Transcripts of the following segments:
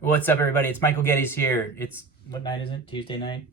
What's up, everybody? It's Michael Geddes here. It's, what night is it? Tuesday night?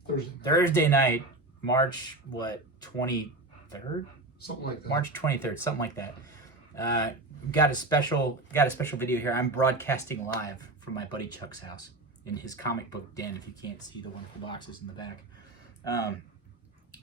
Thursday night, March, 23rd? Something like that. March 23rd, something like that. Got a special video here. I'm broadcasting live from my buddy Chuck's house in his comic book den, if you can't see the wonderful boxes in the back.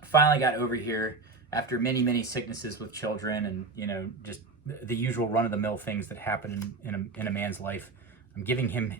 Finally got over here after many sicknesses with children and, you know, just the usual run-of-the-mill things that happen in a man's life. I'm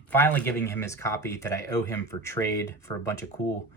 finally giving him his copy that I owe him for trade for a bunch of cool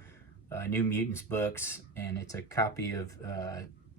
New Mutants books, and it's a copy of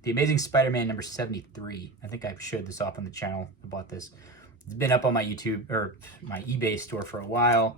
The Amazing Spider-Man number 73. I think I showed this off on the channel. I bought this. It's been up on my YouTube or my eBay store for a while,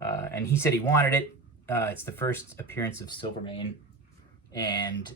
and he said he wanted it. It's the first appearance of Silvermane, and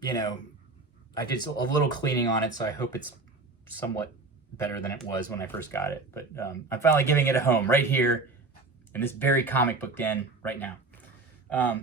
you know, I did a little cleaning on it, so I hope it's somewhat better than it was when I first got it. But I'm finally giving it a home right here in this very comic book den right now.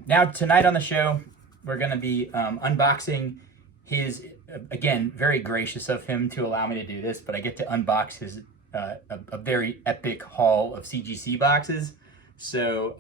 Now tonight on the show, we're going to be unboxing his, again, very gracious of him to allow me to do this, but I get to unbox his a very epic haul of CGC boxes. So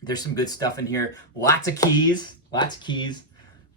there's some good stuff in here. Lots of keys.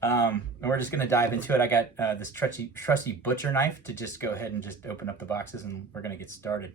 And we're just going to dive into it. I got this trusty butcher knife to just go ahead and just open up the boxes, and we're going to get started.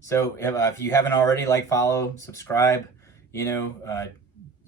So if you haven't already, like, follow, subscribe, you know,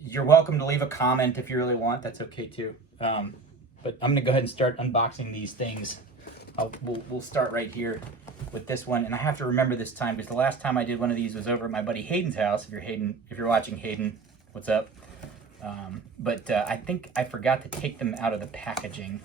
you're welcome to leave a comment if you really want. That's okay too. But I'm going to go ahead and start unboxing these things. We'll start right here with this one. And I have to remember this time because the last time I did one of these was over at my buddy Hayden's house. If you're watching, Hayden, what's up? But I think I forgot to take them out of the packaging,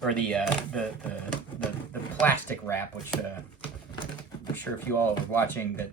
or the plastic wrap, which I'm sure if you all were watching, that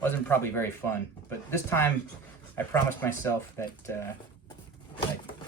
wasn't probably very fun. But this time, I promised myself that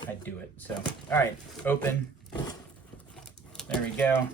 I'd do it. So, all right, open. There we go.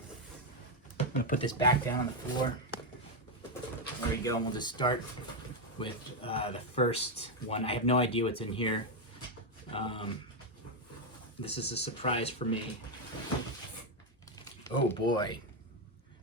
I'm gonna put this back down on the floor. There we go, and we'll just start with the first one. I have no idea what's in here. This is a surprise for me. Oh boy,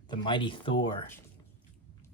the Mighty Thor.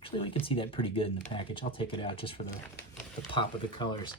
Actually, we can see that pretty good in the package. I'll take it out just for the pop of the colors.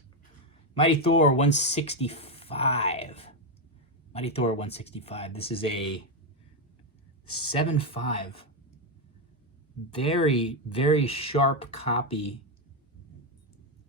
Mighty Thor 165. Mighty Thor 165. This is a 7.5. Very sharp copy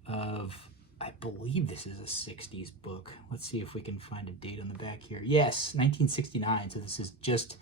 of, I believe this is a 60s book. Let's see if we can find a date on the back here. Yes, 1969. So this is just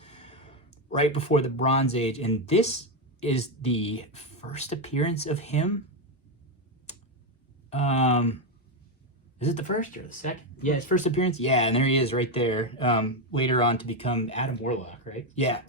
right before the Bronze Age. And this is the first appearance of him. Is it the first or the second? Yeah, his first appearance. Yeah, and there he is right there. Later on to become Adam Warlock, right? Yeah.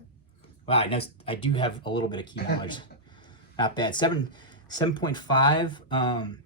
Wow, I do have a little bit of key knowledge. Not bad. 7.5.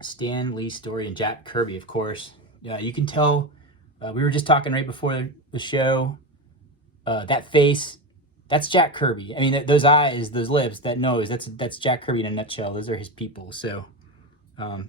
Stan Lee story and Jack Kirby, of course. You can tell. We were just talking right before the show. That face, that's Jack Kirby. I mean, those eyes, those lips, that nose, that's Jack Kirby in a nutshell. Those are his people. So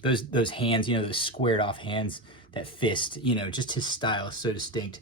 those hands, you know, those squared off hands, that fist, you know, just his style is so distinct.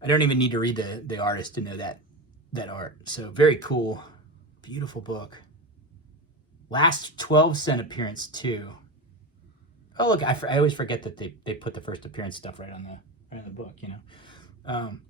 I don't even need to read the artist to know that art. So very cool, beautiful book. Last 12-cent appearance too. Oh look, I always forget that they put the first appearance stuff right on the book, you know.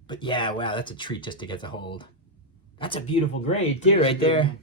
But yeah, wow, that's a treat just to get to hold. That's a beautiful grade too, right there.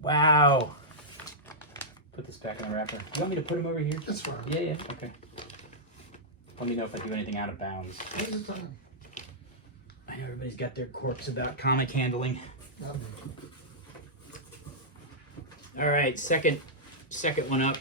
Wow. Put this back in the wrapper. You want me to put them over here? That's fine. Yeah, okay. Let me know if I do anything out of bounds. I know everybody's got their quirks about comic handling. All right, second one up.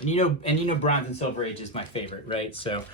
And you know Bronze and Silver Age is my favorite, right? So,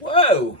whoa!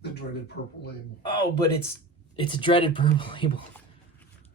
The dreaded purple label. Oh, but it's a dreaded purple label.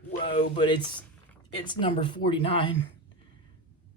Whoa, but it's number 49.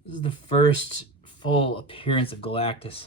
This is the first full appearance of Galactus.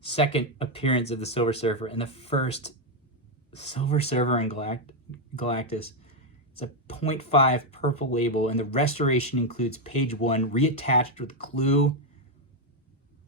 Second appearance of the Silver Surfer, and the first Silver Surfer and Galactus. It's a 0.5 purple label, and the restoration includes page 1 reattached with glue,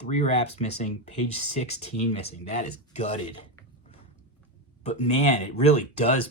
3 wraps missing, page 16 missing. That is gutted. But man, it really does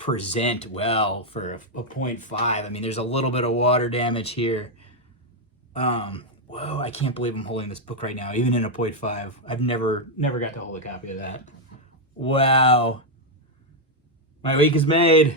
present well for a 0.5. I mean, there's a little bit of water damage here. Whoa, I can't believe I'm holding this book right now, even in a 0.5. I've never got to hold a copy of that. Wow. My week is made.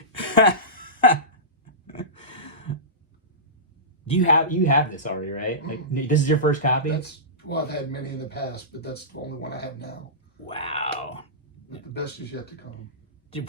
You have this already, right? Like, this is your first copy? Well, I've had many in the past, but that's the only one I have now. Wow. But the best is yet to come.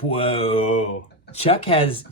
Whoa. Chuck has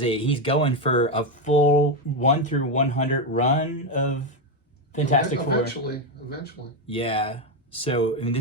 he's going for a full 1 through 100 run of Fantastic Four. Eventually. Yeah. So, I mean,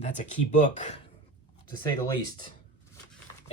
that's a key book, to say the least.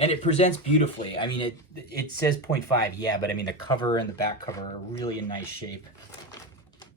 And it presents beautifully. I mean, it says 0.5, yeah, but I mean, the cover and the back cover are really in nice shape.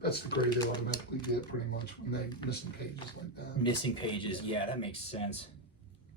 That's the grade they automatically get, pretty much, when they missing pages like that. Missing pages, yeah, that makes sense.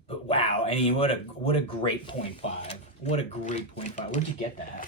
But wow, I mean, what a great 0.5. What a great 0.5. Where'd you get that?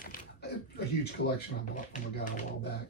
A huge collection I bought from a guy a while back.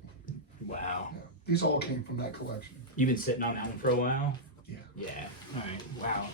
Wow. Yeah. These all came from that collection. You've been sitting on that one for a while? Yeah. Yeah. All right. Wow.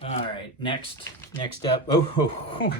All right. Next up. Oh.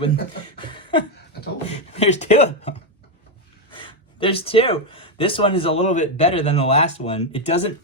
I told you. There's two of them. There's two. This one is a little bit better than the last one. It doesn't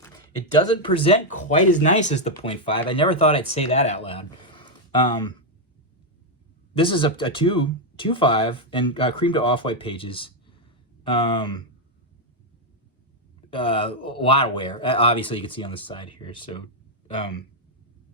present quite as nice as the 0.5. I never thought I'd say that out loud. This is a 2.5 and cream to off-white pages. A lot of wear. Obviously, you can see on the side here. So,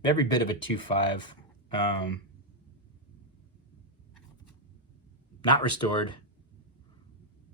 every bit of a 2.5. Not restored.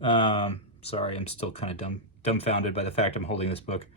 Sorry, I'm still kind of dumbfounded by the fact I'm holding this book.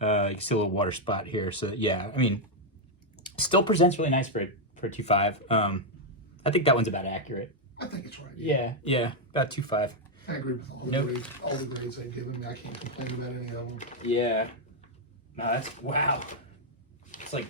You can see a little water spot here. So yeah, I mean, still presents really nice for a 2.5. I think that one's about accurate. I think it's right. Yeah, about 2.5. I agree with all the grades they've given me. I can't complain about any of them. Yeah. No, that's wow. It's like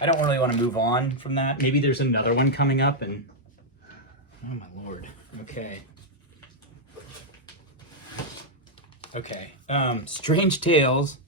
I don't really want to move on from that. Maybe there's another one coming up, and oh my lord. Okay. Strange Tales.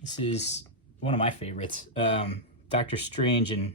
This is one of my favorites. Doctor Strange and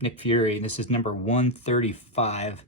Nick Fury. This is number 135.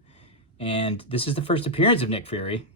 And this is the first appearance of Nick Fury.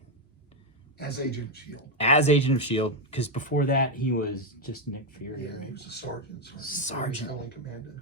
As Agent of S.H.I.E.L.D. As Agent of S.H.I.E.L.D. Because before that, he was just Nick Fury. Yeah, right? he was a sergeant. Sergeant. Howling Commandos.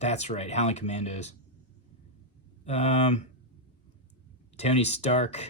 That's right, Howling Commandos. Tony Stark.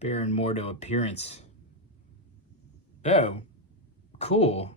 Baron Mordo appearance. Oh, cool.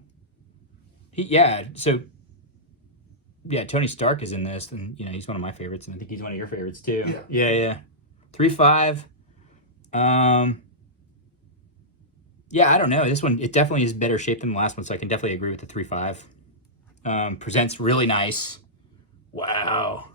Tony Stark is in this, and he's one of my favorites, and I think he's one of your favorites too. Yeah. 3.5. I don't know. This one, it definitely is better shape than the last one, so I can definitely agree with the 3.5. Presents really nice. Wow.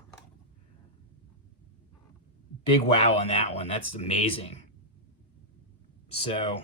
Big wow on that one. That's amazing. So,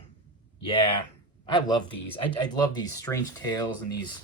yeah, I love these. I love these Strange Tales and these.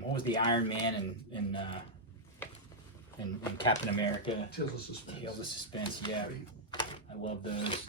What was the Iron Man and Captain America? Tales of Suspense. Tales of Suspense. Yeah, I love those.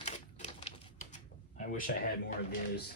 I wish I had more of those.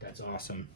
That's awesome.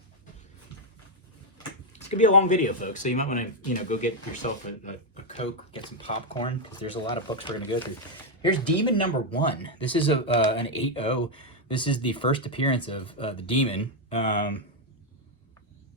It's gonna be a long video, folks. So you might want to, go get yourself a Coke, get some popcorn, because there's a lot of books we're gonna go through. Here's Demon number 1. This is an 8.0. This is the first appearance of the Demon.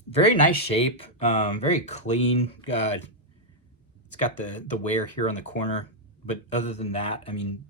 Very nice shape. Very clean. It's got the wear here on the corner, but other than that, I mean,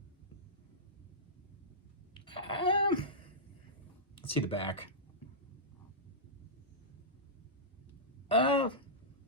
let's see the back.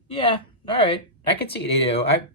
Yeah, all right. I could see it 8.0.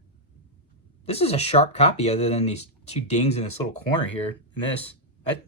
This is a sharp copy, other than these 2 dings in this little corner here. And this, 8.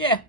8's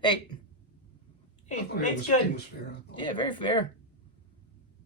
good. It was fair, I thought. Yeah, very fair.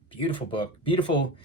Beautiful book. Beautiful.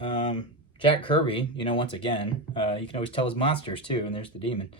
Jack Kirby, once again, you can always tell his monsters too, and there's the Demon.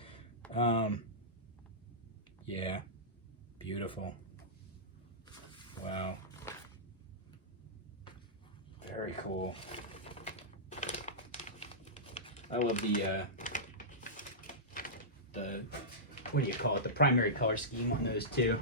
Yeah, beautiful. Wow. Very cool. I love the what do you call it? The primary color scheme on those too.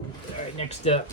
All right, next up.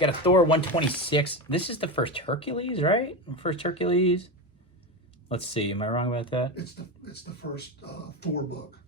Got a Thor 126. This is the first Hercules, right? First Hercules. Let's see. Am I wrong about that? It's the first Thor book.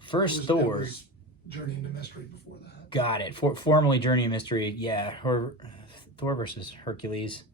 First Thor. It was Journey into Mystery before that. Got it. Formerly Journey of Mystery. Yeah. Thor versus Hercules.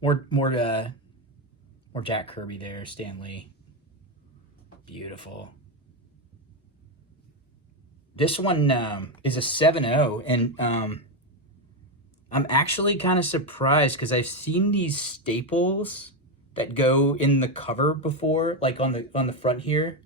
More Jack Kirby there. Stan Lee. Beautiful. This one is a 7.0, and I'm actually kind of surprised because I've seen these staples that go in the cover before, like on the front here.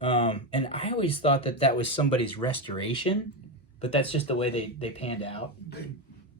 And I always thought that was somebody's restoration, but that's just the way they panned out.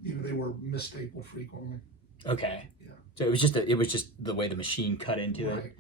They were misstapled frequently. Okay. Yeah. So it was just the way the machine cut into it.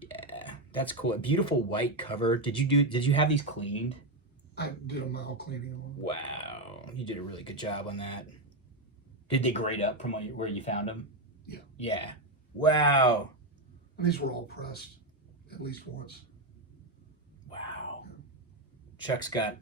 Yeah, that's cool. A beautiful white cover. Did you have these cleaned? I did a mild cleaning on them. Wow, you did a really good job on that. Did they grade up from where you found them? Yeah. Yeah. Wow. And these were all pressed at least once. Wow. Chuck's got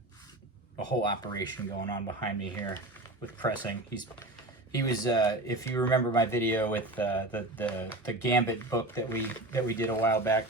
a whole operation going on behind me here with pressing. He was if you remember my video with the Gambit book that we did a while back,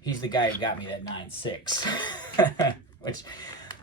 he's the guy who got me that 9.6. Which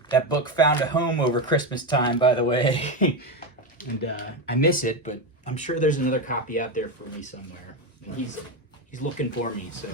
that book found a home over Christmas time, by the way. And I miss it, but I'm sure there's another copy out there for me somewhere. And he's looking for me, so.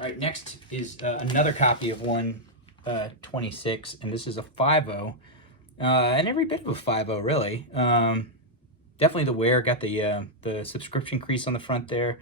All right, next is another copy of 126, and this is a 5.0. And every bit of a 5.0, really. Definitely the wear, got the subscription crease on the front there.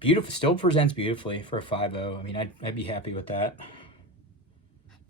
Beautiful, still presents beautifully for a 5.0. I mean, I'd be happy with that.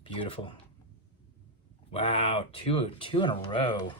Beautiful. Wow, two in a row.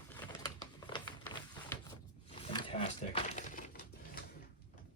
Fantastic.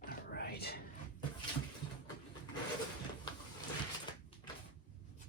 All right.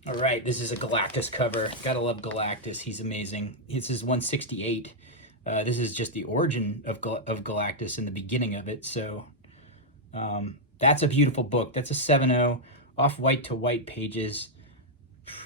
All right, this is a Galactus cover. Gotta love Galactus. He's amazing. This is 168. This is just the origin of Galactus and the beginning of it. So that's a beautiful book. That's a 7.0, off-white to white pages.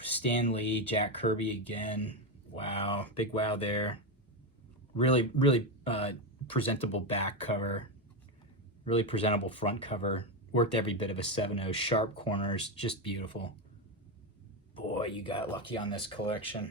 Stan Lee, Jack Kirby again. Wow, big wow there. Really, really presentable back cover. Really presentable front cover. Worked every bit of a 7.0. Sharp corners, just beautiful. Boy, you got lucky on this collection.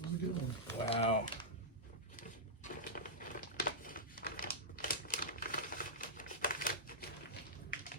That was a good one. Wow.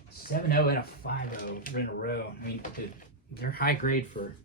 Seven 7.0 and a 5.0 in a row. I mean, they're high grade for.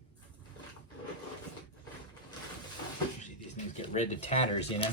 Usually these things get rid to tatters, you know.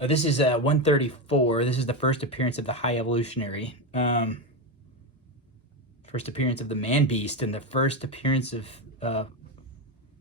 This is 134. This is the first appearance of the High Evolutionary. First appearance of the Man Beast, and the first appearance of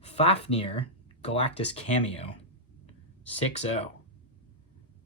Fafnir Galactus cameo. 6.0.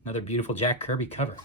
Another beautiful Jack Kirby cover.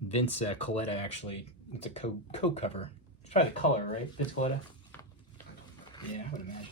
Vince Coletta, actually, it's a co-cover. It's probably the color, right? Vince Coletta? Yeah, I would imagine.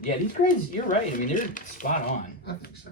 Yeah, these grades, you're right. I mean, they're spot on. I think so.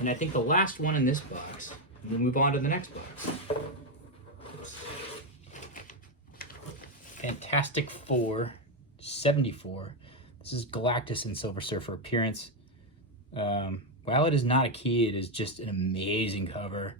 And I think the last one in this box, and we'll move on to the next box. Fantastic Four, 74. This is Galactus and Silver Surfer appearance. While it is not a key, it is just an amazing cover.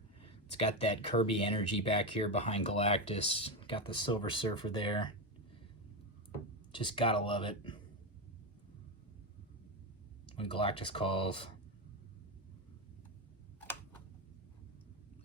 It's got that Kirby energy back here behind Galactus. Got the Silver Surfer there. Just gotta love it. When Galactus calls.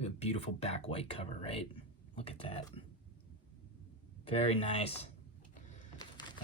A beautiful back white cover, right? Look at that. Very nice.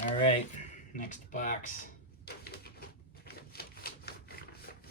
All right, next box.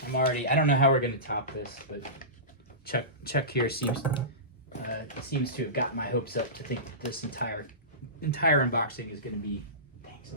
I don't know how we're gonna top this, but Chuck here seems to have got my hopes up to think that this entire unboxing is gonna be, thanks,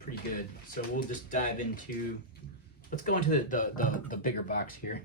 pretty good. So we'll just dive into, let's go into the bigger box here.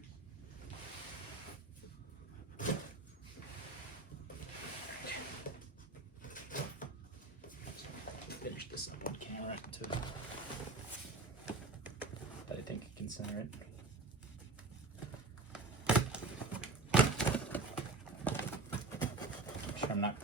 Finish this up on camera too. But I think you can center it. Make sure I'm not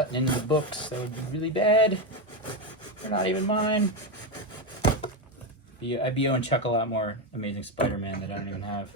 cutting into the books. That would be really bad. They're not even mine. I'd be owing Chuck a lot more Amazing Spider-Man that I don't even have.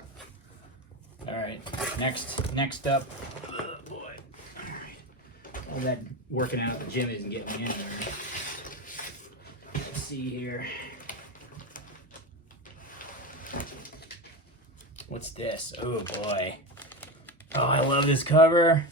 All right, next up. Oh boy. All right. All that working out at the gym isn't getting me anywhere. Let's see here. What's this? Oh boy. Oh, I love this cover.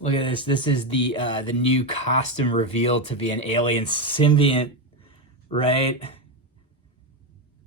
Look at this. This is the new costume revealed to be an alien symbiont, right?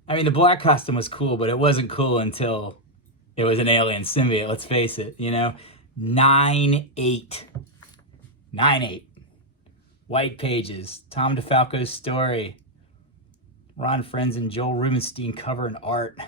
I mean, the black costume was cool, but it wasn't cool until it was an alien symbiote. Let's face it, you know? 9/8. 9/8. White pages. Tom DeFalco's story. Ron Frenz and Joel Rubenstein cover and art.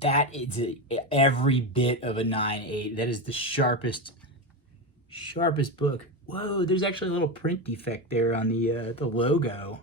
That is every bit of a 9/8. That is the sharpest book. Whoa, there's actually a little print defect there on the logo.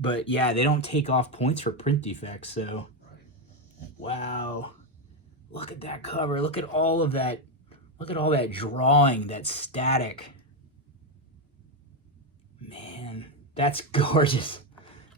But yeah, they don't take off points for print defects, so. Wow. Look at that cover. Look at all of that. Look at all that drawing, that static. Man, that's gorgeous.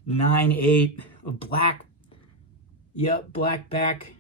9/8, black. Yep, black back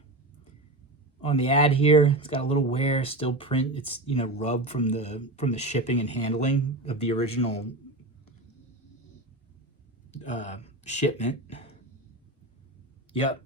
on the ad here. It's got a little wear, still print. It's, you know, rubbed from the shipping and handling of the original shipment. Yep.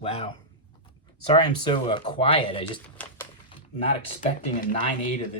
Wow. Sorry I'm so quiet. I just not expecting a 9/8 of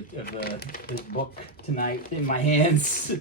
this book tonight in my hands.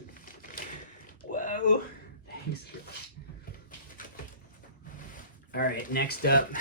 Whoa. Thanks. All right, next up.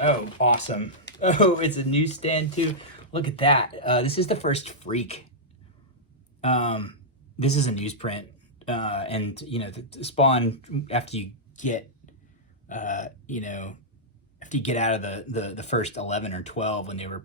Oh, awesome. Oh, it's a newsstand too. Look at that. This is the first Freak. This is a newsprint. And, you know, the Spawn, after you get, you know, after you get out of the first 11 or 12 when they were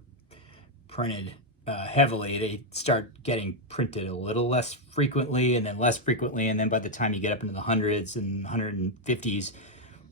printed heavily, they start getting printed a little less frequently and then less frequently. And then by the time you get up into the hundreds and 150s,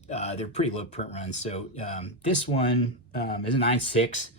they're pretty low print runs. So this one is a 9/6.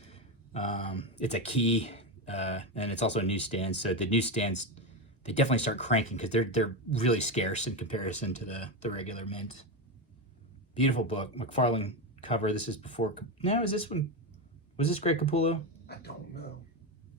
It's a key, and it's also a newsstand. So the newsstands, they definitely start cranking because they're really scarce in comparison to the regular mint. Beautiful book. McFarlane cover. This is before. No, is this one? Was this Greg Capullo? I don't know.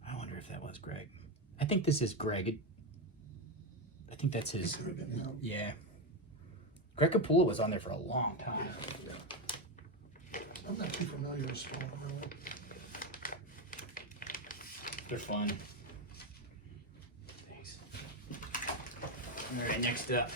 I wonder if that was Greg. I think this is Greg. I think that's his. It could have been him. Yeah. Greg Capullo was on there for a long time. Yeah. I'm not too familiar with Spawn, really. They're fun. Thanks. All right, next up.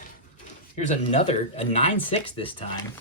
Here's a 9/6 this time,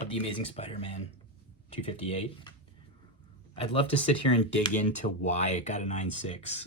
of the Amazing Spider-Man 258. I'd love to sit here and dig into why it got a 9/6.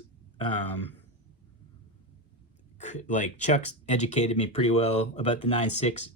Like, Chuck's educated me pretty well about the 9/6.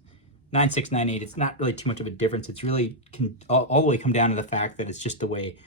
9/6, 9/8, it's not really too much of a difference. It's really can all the way come down to the fact that it's just the way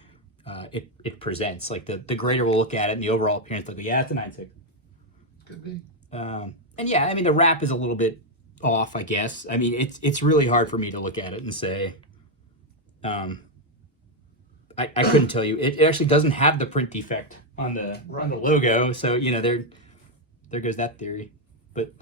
it presents. Like, the grader will look at it and the overall appearance, like, yeah, it's a 9/6. Could be. And yeah, I mean, the wrap is a little bit off, I guess. I mean, it's really hard for me to look at it and say, I couldn't tell you. It actually doesn't have the print defect on the logo, so, you know, there goes that theory. But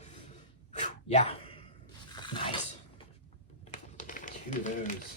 whew, yeah, nice. 2 of those.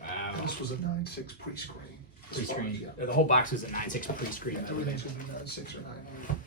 Wow. This was a 9/6 pre-screen. Pre-screen. Yeah. The whole box was a 9/6 pre-screen. Yeah, everything's gonna be 9/6 or 9/8.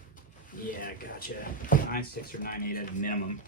Yeah, gotcha. 9/6 or 9/8 at a minimum.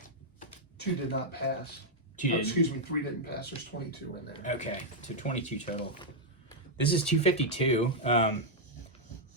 2 did not pass. 2 didn't. Excuse me, 3 didn't pass. There's 22 in there. Okay, so 22 total. This is 252.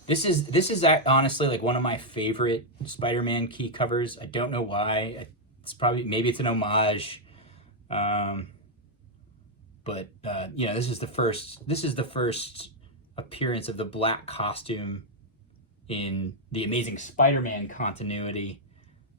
This is honestly like one of my favorite Spider-Man key covers. I don't know why. It's maybe it's an homage. But you know, this is the first appearance of the black costume in the Amazing Spider-Man continuity.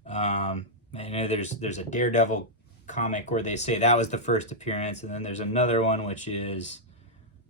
I know there's a Daredevil comic where they say that was the first appearance, and then there's another one which is,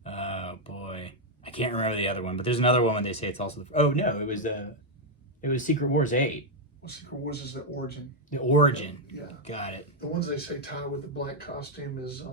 oh boy, I can't remember the other one, but there's another one when they say it's also it was Secret Wars 8. Well, Secret Wars is the origin. The origin. Yeah. Got it. The ones they say tie with the black costume is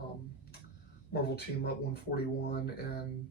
Marvel Team Up 141 and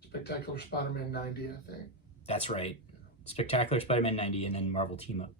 Spectacular Spider-Man 90, I think. That's right. Spectacular Spider-Man 90 and then Marvel Team Up.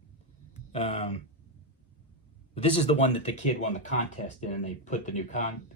But this is the one that the kid won the contest in, and they put the new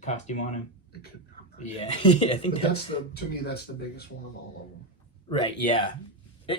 costume on him. It could, Yeah, I think but that's to me, that's the biggest one of all of them. Right, yeah.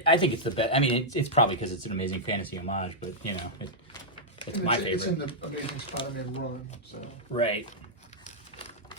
I think it's the best. I mean, it's probably because it's an Amazing Fantasy homage, but, you know, it's my favorite. It's in the Amazing Spider-Man run, so. Right.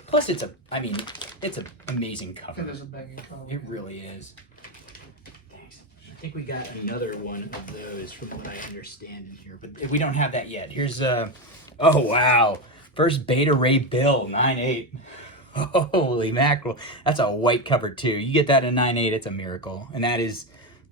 Plus, it's an amazing cover. It is a banging cover. It really is. Thanks. I think we got another one of those from what I understand in here, but we don't have that yet. Here's, oh, wow. First Beta Ray Bill, 9/8. Holy mackerel. That's a white cover, too. You get that in 9/8, it's a miracle. And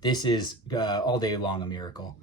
this is all day long a miracle.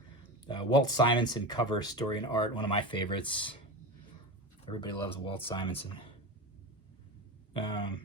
Walt Simonson cover, story and art, one of my favorites. Everybody loves Walt Simonson. I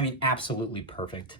mean, absolutely perfect.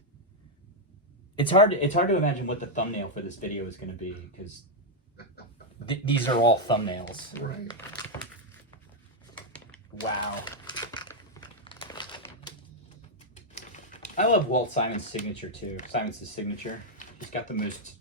It's hard to imagine what the thumbnail for this video is going to be, because these are all thumbnails. Right. Wow. I love Walt Simon's signature too. Simonson's signature. He's got the most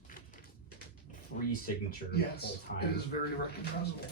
free signature of Yes, all it time. is very recognizable.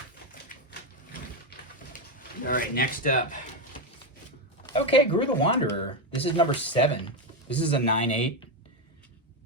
All right, next up. Okay, Gru the Wanderer. This is number 7. This is a 9/8.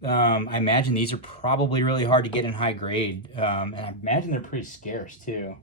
I imagine these are probably really hard to get in high grade. And I imagine they're pretty scarce too.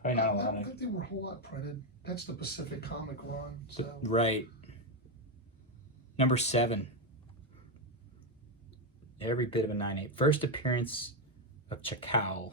Probably not a I lot don't of. think they were a whole lot printed. That's the Pacific Comic run, so. Right. Number 7. Every bit of a 9/8. First appearance of Chakal.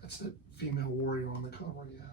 That's the female warrior on the cover, yeah.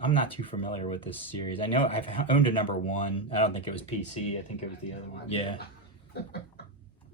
I'm not too familiar with this series. I know I've owned a number 1. I don't think it was PC. I think it was the other one. Yeah.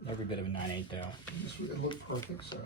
Every bit of a 9/8 though. It looked perfect, so.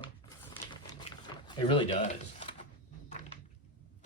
It really does.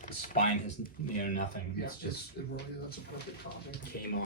The spine has nothing. Yeah, It's just it really is. That's a perfect copy. came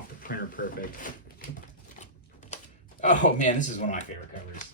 off the printer perfect. Oh man, this is one of my favorite covers.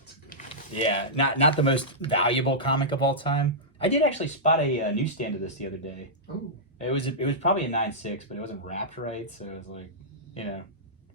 Yeah, not the most valuable comic of all time. I did actually spot a newsstand of this the other day. Oh. It was probably a 9/6, but it wasn't wrapped right, so it was like, it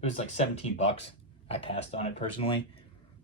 was like $17. I passed on it personally,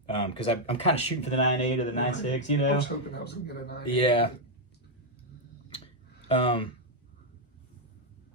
because I'm kind of shooting for the 9/8 or the 9/6, I was hoping I was gonna get a 9. Yeah.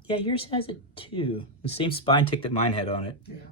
Yeah, yours has it too. The same spine tick that mine had on it. Yeah.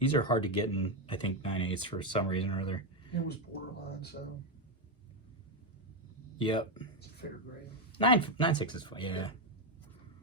These are hard to get in, I think, 9/8 for some reason or other. It was borderline, so. Yep. It's a fair grade. 9/6 is fine. Yeah.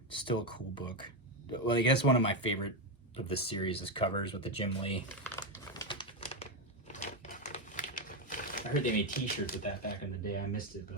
Still a cool book. Well, I guess one of my favorite of this series is covers with the Jim Lee. I heard they made T-shirts with that back in the day. I missed it, but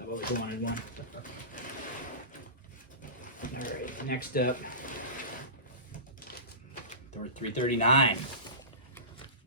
I've always wanted one. All right, next up, 339.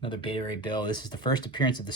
Another Beta Ray Bill. This is the first appearance of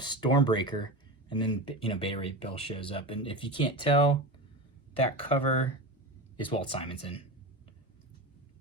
Stormbreaker, and then Beta Ray Bill shows up. And if you can't tell, that cover is Walt Simonson.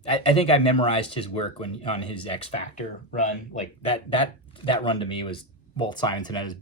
I think I memorized his work on his X Factor run. Like that run to me was Walt Simonson at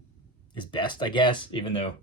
his best, I guess. Even though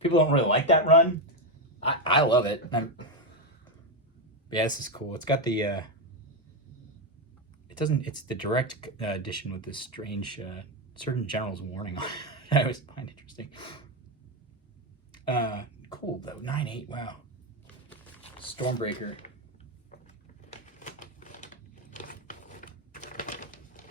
people don't really like that run, I love it. Yeah, this is cool. It's got the it's the direct edition with this strange Surgeon General's warning on it. I always find interesting. Cool though, 9/8. Wow. Stormbreaker.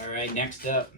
All right, next up.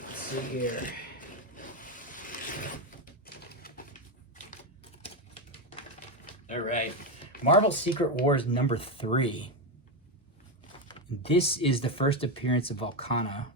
Let's see here. All right, Marvel Secret Wars number 3. This is the first appearance of Volcana,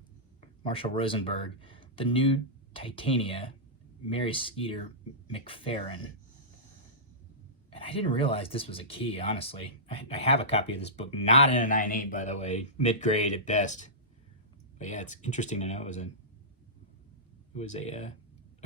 Marshall Rosenberg, the new Titania, Mary Skeeter McFerrin. And I didn't realize this was a key, honestly. I have a copy of this book, not in a 9/8, by the way, mid-grade at best. But yeah, it's interesting to know it was a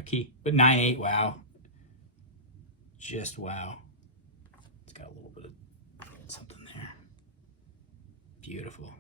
key. But 9/8, wow. Just wow. It's got a little bit of something there. Beautiful.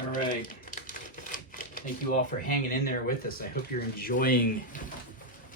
All right. Thank you all for hanging in there with us. I hope you're enjoying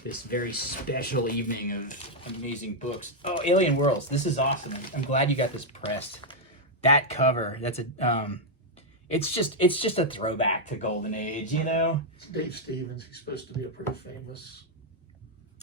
this very special evening of amazing books. Oh, Alien Worlds. This is awesome. I'm glad you got this pressed. That cover, that's a it's just a throwback to Golden Age, you know? It's Dave Stevens. He's supposed to be a pretty famous,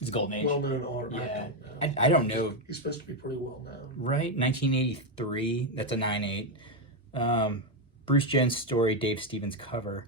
It's Golden Age. well-known artist. Yeah. I don't know. I don't know. He's supposed to be pretty well-known. Right? 1983. That's a 9.8. Bruce Jones story, Dave Stevens cover.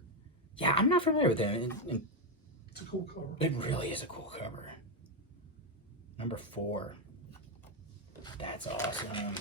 Yeah, I'm not familiar with him. It's a cool cover. It really is a cool cover. Number 4. That's awesome.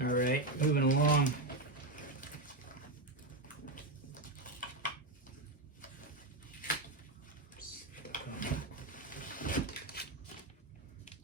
All right, moving along.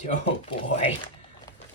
Oh boy.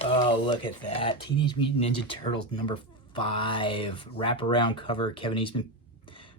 Oh, look at that. Teenage Mutant Ninja Turtles number 5. Wraparound cover, Kevin Eastman,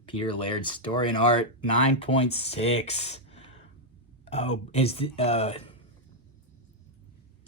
Peter Laird, story and art, 9.6. Oh,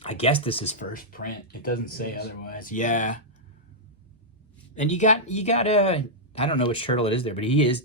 I guess this is first print. It doesn't say otherwise. Yeah. And you got I don't know which turtle it is there, but he is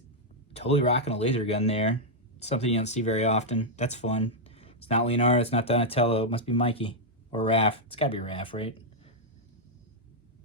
totally rocking a laser gun there. Something you don't see very often. That's fun. It's not Leonardo, it's not Donatello, it must be Mikey. Or Raph. It's gotta be Raph, right?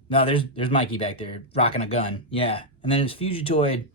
No, there's Mikey back there, rocking a gun. Yeah. And then there's Fugitoid.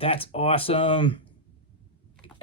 That's awesome.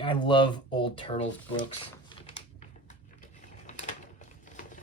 I love old Turtles books.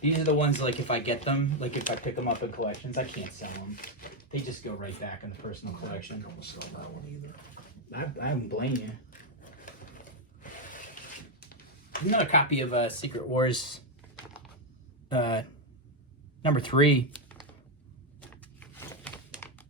These are the ones, like, if I get them, like, if I pick them up in collections, I can't sell them. They just go right back in the personal collection. I don't want to sell that one either. I don't blame you. Another copy of Secret Wars, number 3,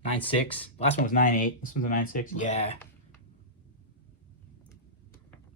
9.6. Last one was 9.8. This one's a 9.6. Yeah.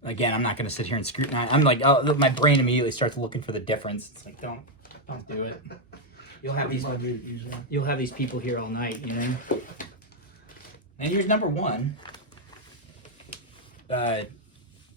Again, I'm not going to sit here and scrutinize. I'm like, oh, my brain immediately starts looking for the difference. It's like, don't do it. You'll have these people here all night, you know. And here's number 1.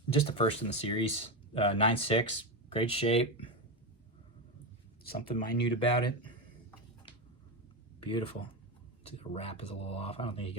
Just the first in the series. 9.6, great shape. Something minute about it. Beautiful. The wrap is a little off. I don't think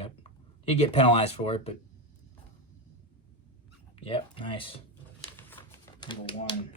he'd get penalized for it, but yep, nice. Number 1.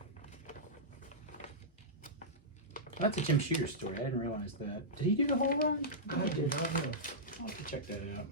That's a Jim Shooter story. I didn't realize that. Did he do the whole run? I did not know. I'll have to check that out.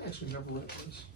I actually never read this.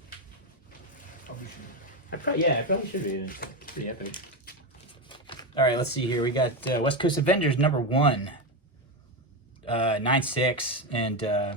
Probably should. I probably should be. It's pretty epic. All right, let's see here. We got West Coast Avengers number 1, 9.6, and I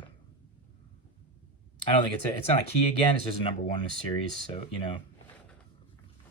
don't think it's not a key again. It's just a number 1 in the series, so you know,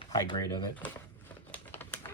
high grade of it.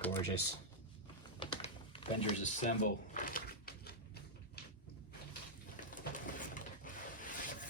Gorgeous. Avengers Assemble.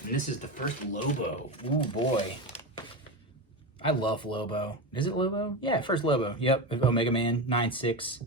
And this is the first Lobo. Ooh boy. I love Lobo. Is it Lobo? Yeah, first Lobo. Yep, Omega Man, 9.6.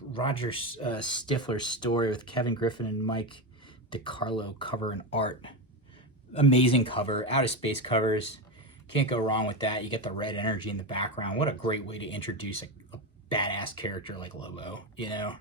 Roger Stifler's story with Kevin Griffin and Mike DiCarlo cover and art. Amazing cover, out of space covers. Can't go wrong with that. You get the red energy in the background. What a great way to introduce a badass character like Lobo, you know?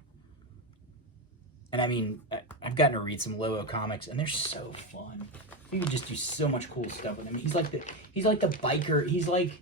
And I mean, I've gotten to read some Lobo comics, and they're so fun. You can just do so much cool stuff with him. He's like the biker. He's like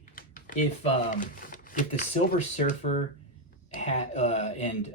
if the Silver Surfer had and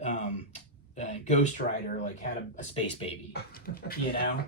Ghost Rider like had a space baby, you know.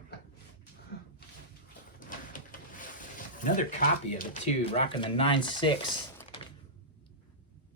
Another copy of it too, rocking the 9.6.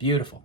Beautiful,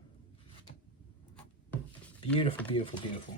beautiful, beautiful, beautiful.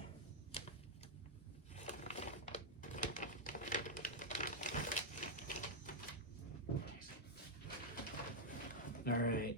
All right,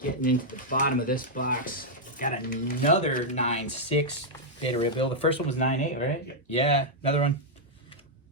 getting into the bottom of this box, got another 9.6 Beta Ray Bill. The first one was 9.8, right? Yeah, another one.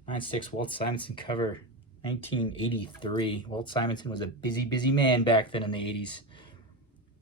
9.6 Walt Simonson cover, 1983. Walt Simonson was a busy man back then in the 80s.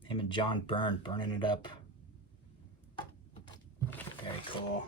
Him and John Byrne burning it up. Very cool.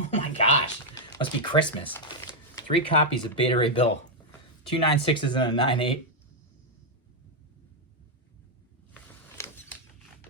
Oh my gosh, must be Christmas. 3 copies of Beta Ray Bill. 2 9.6s and a 9.8.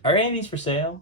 Are any of these for sale?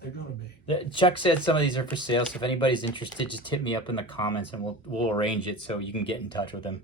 They're gonna be. Chuck said some of these are for sale, so if anybody's interested, just hit me up in the comments and we'll arrange it so you can get in touch with him.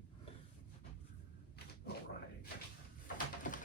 All right.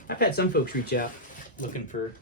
I've had some folks reach out looking for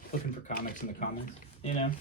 comics in the comments. You know,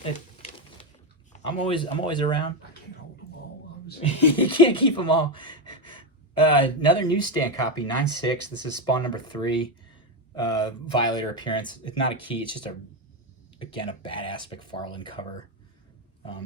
I'm always around. I can't hold them all, obviously. You can't keep them all. Another newsstand copy, 9.6. This is Spawn number 3. Violator appearance. It's not a key. It's just again a badass McFarlane cover.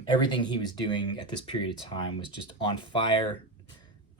Everything he was doing at this period of time was just on fire.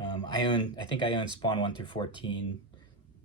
I think I own Spawn 1 through 14.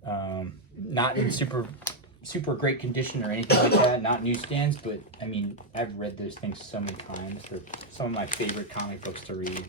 Not in super great condition or anything like that. Not newsstands, but I mean, I've read those things so many times. They're some of my favorite comic books to read,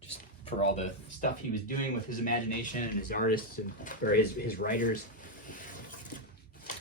just for all the stuff he was doing with his imagination and his artists or his writers.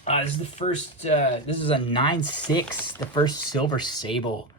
This is the first. This is a 9.6, the first Silver Sable.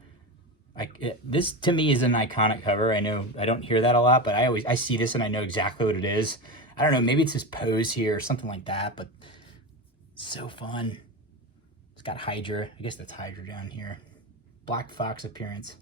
This to me is an iconic cover. I know I don't hear that a lot, but I see this and I know exactly what it is. I don't know, maybe it's his pose here or something like that, but it's so fun. It's got Hydra. I guess that's Hydra down here. Black Fox appearance.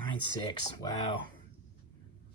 9.6. Wow.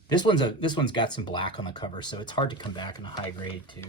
This one's got some black on the cover, so it's hard to come back in a high grade too.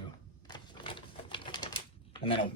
And then a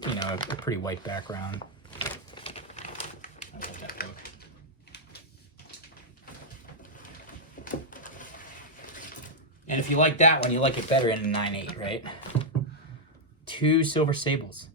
pretty white background. I love that book. And if you like that one, you like it better in a 9.8, right? 2 Silver Sables.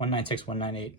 1.96, 1.98.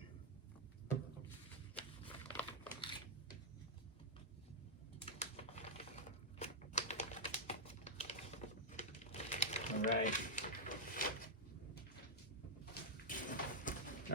All right.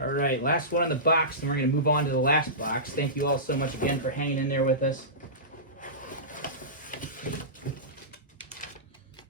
All right, last one in the box, and we're going to move on to the last box. Thank you all so much again for hanging in there with us.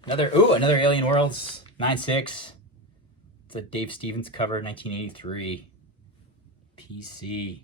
Another Alien Worlds 9.6. It's a Dave Stevens cover, 1983. PC.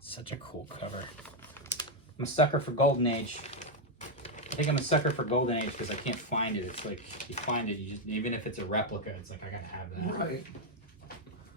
Such a cool cover. I'm a sucker for Golden Age. I think I'm a sucker for Golden Age because I can't find it. It's like, you find it, you just, even if it's a replica, it's like, I gotta have that. Right.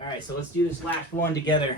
All right, so let's do this last one together.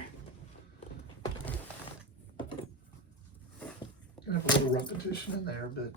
Gonna have a little repetition in there, but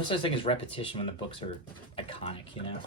No such thing as repetition when the books are iconic, you know?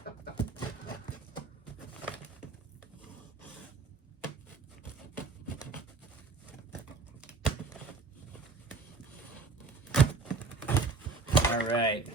All right.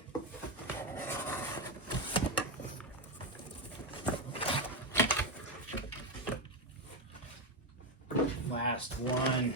Last one.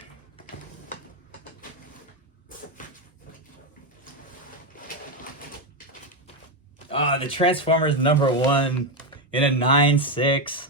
The Transformers #1 in a 9.6.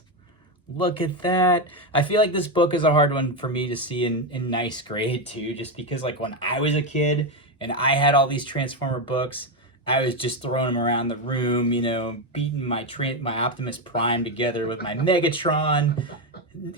Look at that. I feel like this book is a hard one for me to see in nice grade too, just because like when I was a kid and I had all these Transformer books, I was just throwing them around the room, you know, beating my Optimus Prime together with my Megatron.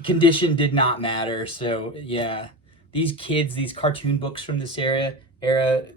Condition did not matter. So yeah, these kids, these cartoon books from this era,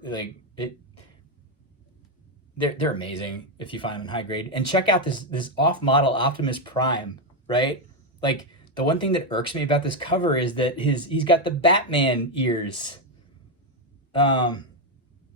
like they're amazing if you find them in high grade. And check out this off-model Optimus Prime, right? Like the one thing that irks me about this cover is that he's got the Batman ears. But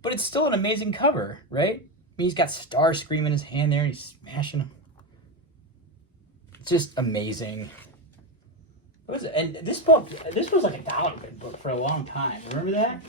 it's still an amazing cover, right? I mean, he's got Starscream in his hand there, and he's smashing them. It's just amazing. And this was like $1 book for a long time. Remember that?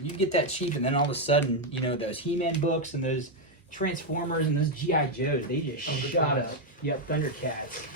You get that cheap, and then all of a sudden, you know, those He-Man books and those Transformers and those G.I. Joes, they just shot up. Yep, Thundercats.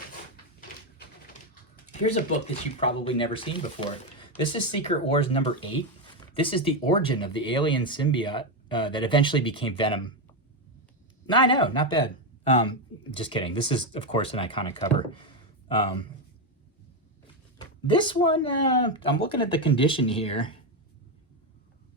Here's a book that you've probably never seen before. This is Secret Wars #8. This is the origin of the alien symbiote that eventually became Venom. No, I know, not bad. Just kidding. This is, of course, an iconic cover. This one, I'm looking at the condition here,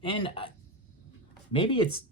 and maybe it's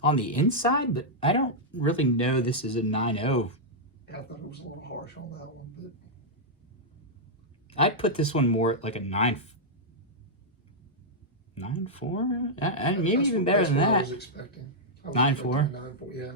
on the inside, but I don't really know this is a 9.0. yeah, I thought it was a little harsh on that one, but I'd put this one more like a 9. 9.4. Maybe That's even what- better that's than what I that. was expecting. I was 9.4. expecting a 9.4, yeah.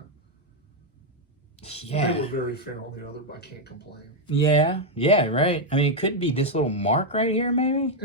Yeah. They were very fair on the other, but I can't complain. Yeah. Yeah. Right. I mean, it could be this little mark right here, maybe.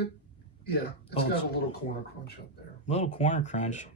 Yeah, it's got a little corner crunch up there. Little corner crunch.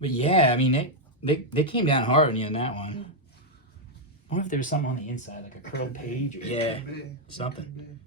But yeah, I mean, they came down hard on you in that one. I wonder if there was something on the inside, like a curled page. Or, yeah, something.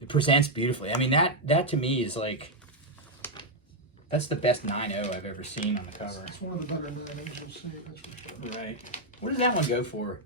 It presents beautifully. I mean, that to me is like, that's the best 9.0 I've ever seen on the cover. It's one of the better 9.0s you'll see, that's for sure. Right. What does that one go for?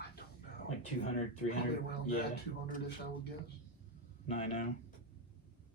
I don't know. Like 200, 300? Probably around Yeah. that, 200-ish, I would guess. 9.0.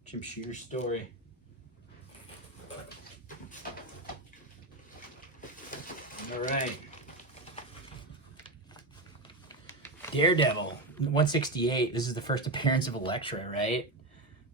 Jim Shooter's story. All right. Daredevil, 168. This is the first appearance of Elektra, right?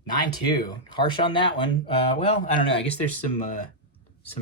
9.2. Harsh on that one. Well, I don't know. I guess there's some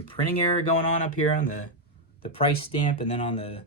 printing error going on up here on the price stamp, and then on the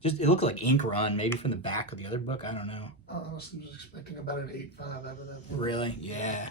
just it looked like ink run, maybe from the back of the other book. I don't know. I honestly was expecting about an 8.5 out of that book. Really? Yeah.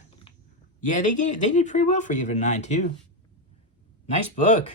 Yeah, they did pretty well for you for 9.2. Nice book.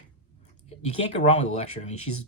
You can't go wrong with Elektra. I mean, she's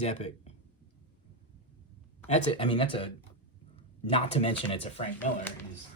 epic. That's it. I mean, that's a. Not to mention, it's a Frank Miller. He's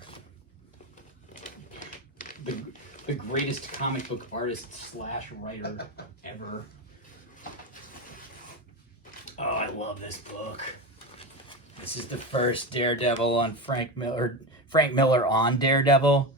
the greatest comic book artist / writer ever. Oh, I love this book. This is the first Daredevil on Frank Miller on Daredevil.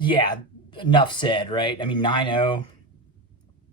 Yeah, enough said, right? I mean, 9.0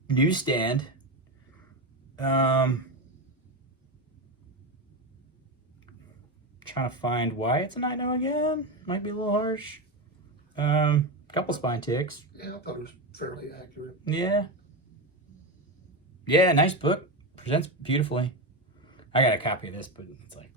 newsstand. Trying to find why it's a 9.0 again. Might be a little harsh. Couple spine ticks. Yeah, I thought it was fairly accurate. Yeah. Yeah, nice book. Presents beautifully. I got a copy of this, but it's like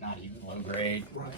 not even low grade. Right.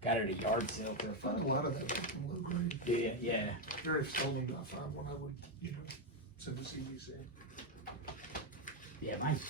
Got it at a yard sale for a I find fuck. a lot of that back in low grade. Do you? Yeah. Very seldom do I find one I would, send to CGC. Yeah, mine's.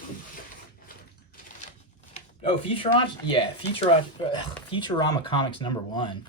Oh, Futurama. Yeah, Futurama Comics #1.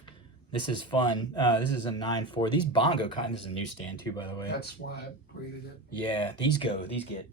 This is fun. This is a 9.4. These bongo this is a newsstand too, by the way. That's why I graded it. Yeah, these get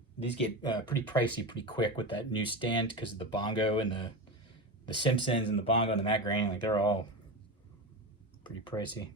pretty pricey pretty quick with that newsstand because of the bongo and the Simpsons and the bongo and the Matt Groening. Like, they're all pretty pricey.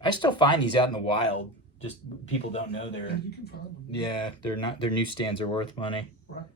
I still find these out in the wild. Just people don't know they're. Yeah, you can find them. Yeah, they're not. Their newsstands are worth money. Right.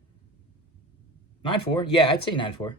9.4. Yeah, I'd say 9.4.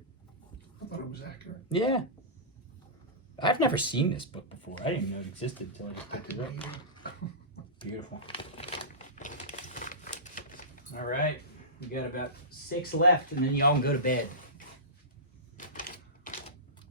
I thought it was accurate. Yeah. I've never seen this book before. I didn't even know it existed until I just picked it up. Beautiful. All right. We got about 6 left, and then y'all can go to bed.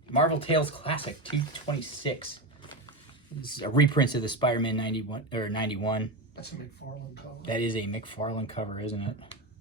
Marvel Tales Classic 226. This is a reprint of the Spider-Man 91. That's a McFarlane cover. That is a McFarlane cover, isn't it?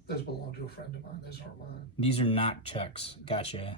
Those belong to a friend of mine. Those aren't mine. These are not Chuck's. Gotcha.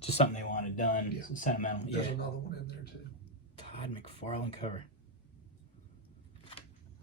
Just something they wanted done. Yeah. Sentimental. There's Yeah. another one in there too. Todd McFarlane cover.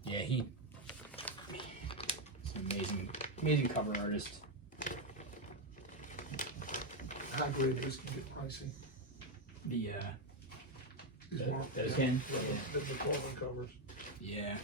Yeah, he's an amazing cover artist. High grade those can get pricey. The Those can? The McFarlane covers. Yeah.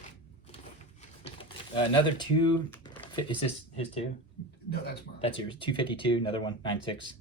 Another 2. Is this his too? No, that's mine. That's yours. 252. Another one. 9.6.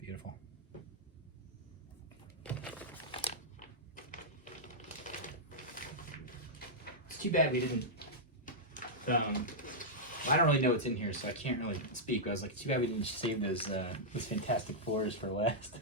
Beautiful. It's too bad we didn't. I don't really know what's in here, so I can't really speak. I was like, too bad we didn't save those Fantastic Fours for last.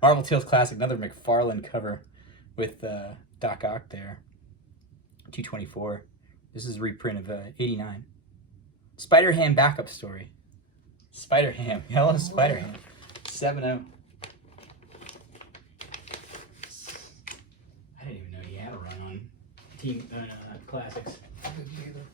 Marvel Tales Classic, another McFarlane cover with Doc Ock there. 224. This is a reprint of 89. Spider-Ham backup story. Spider-Ham. Hello, Spider-Ham. 7.0. I didn't even know he had a run on Team Classics. I didn't either.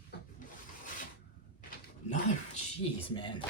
Another, jeez, man.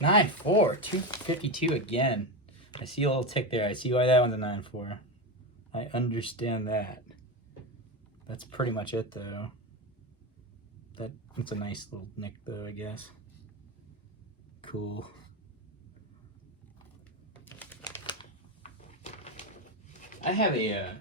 9.4, 252 again. I see a little tick there. I see why that one's a 9.4. I understand that. That's pretty much it, though. That's a nice little nick, though, I guess. cool. I have a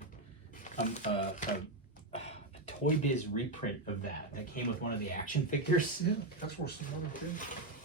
Toy Biz reprint of that came with one of the action figures. Yeah, that's worth some money too.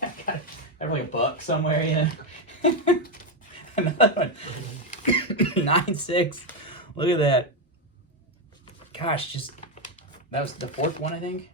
I got it. I have like $1 somewhere, yeah. Another one. 9.6. Look at that. Gosh, just that was the 4th one, I think.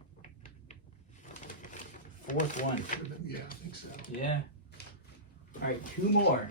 4th one. Yeah, I think so. Yeah. All right, 2 more.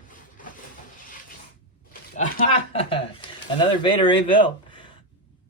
Another Beta Ray Bill.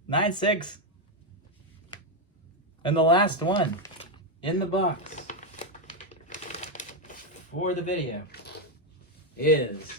9.6. And the last one in the box for the video is,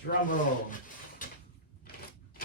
drum roll.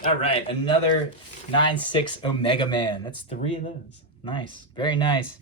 All right, another 9.6 Omega Man. That's 3 of those. Nice, very nice.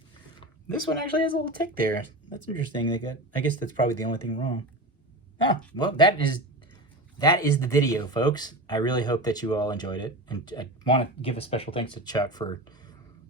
This one actually has a little tick there. That's interesting. I guess that's probably the only thing wrong. Oh, well, that is the video, folks. I really hope that you all enjoyed it. And I want to give a special thanks to Chuck for,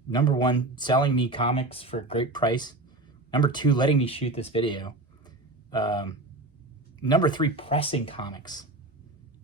number 1, selling me comics for a great price. Number 2, letting me shoot this video. Number 3, pressing comics.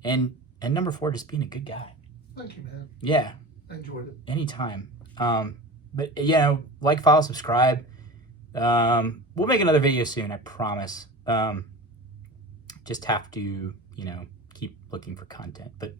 And number 4, just being a good guy. Thank you, man. Yeah. I enjoyed it. Anytime. But, you know, like, follow, subscribe. We'll make another video soon, I promise. Just have to, you know, keep looking for content. But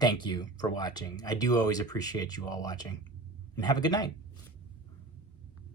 thank you for watching. I do always appreciate you all watching. And have a good night.